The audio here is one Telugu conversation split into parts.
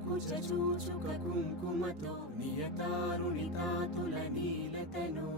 కుచూచుక కుంకుమతో నియతారుణితాతుల నీలతను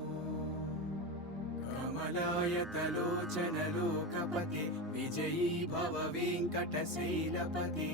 కమలాయతలోచనలోకపతే విజయీ భవ వెంకటశైలపతే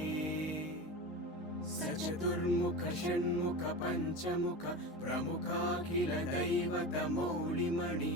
సచతుర్ముఖ షణ్ముఖ పంచముఖ ప్రముఖాఖిల దైవత మౌళిమణి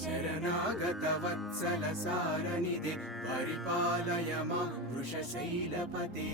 శరణాగత వత్సల సారనిదే పరిపాలయ మాం వృషశైలపతే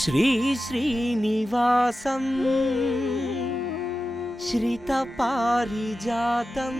శ్రీ శ్రీనివాసం శ్రిత పారిజాతం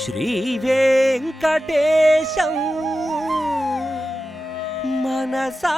శ్రీ వెంకటేశం మనసా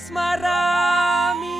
స్మరామి.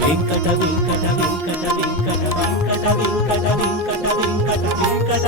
వెంకట వెంకట వెంకట వెంకట వెంకట వెంకట వెంకట వెంకట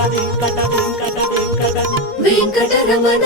వెంకట వెంకట వెంకట వెంకట వెంకటరమణ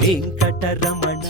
వెంకటరమణ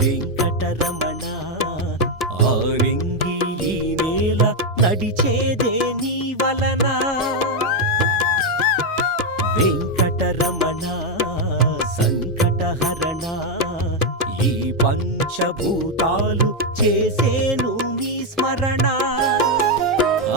వెంకటరమణ ఆరింగి ఈ నేల నడిచేదే నీ వలన వెంకటరమణ సంకటహరణ ఈ పంచభూతాలు చేసేను నీ స్మరణ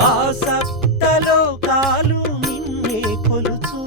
ఆ సప్తలోకాలు నిన్నే కొలుచు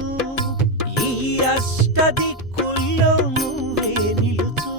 ఈ అష్టదిక్కుల్లో నువ్వే నిలుచు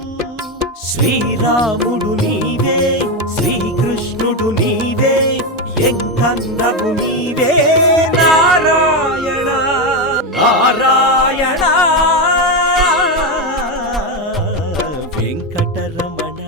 శ్రీరాముడు నీవే శ్రీకృష్ణుడు నీవే ఎంకన్నకు నీవే నారాయణ నారాయణ వెంకటరమణ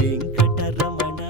వెంకటరమణ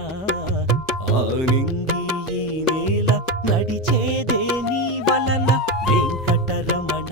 ఆలింగి ఈ నేల నడిచేదే నీ వలన వెంకటరమణ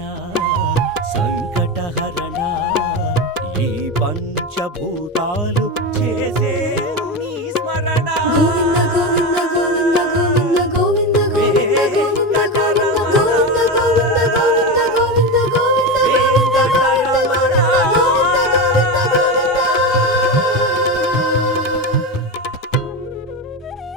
సంకటహరణ ఈ పంచభూతాలు చేసే నీ స్మరణ. గోవింద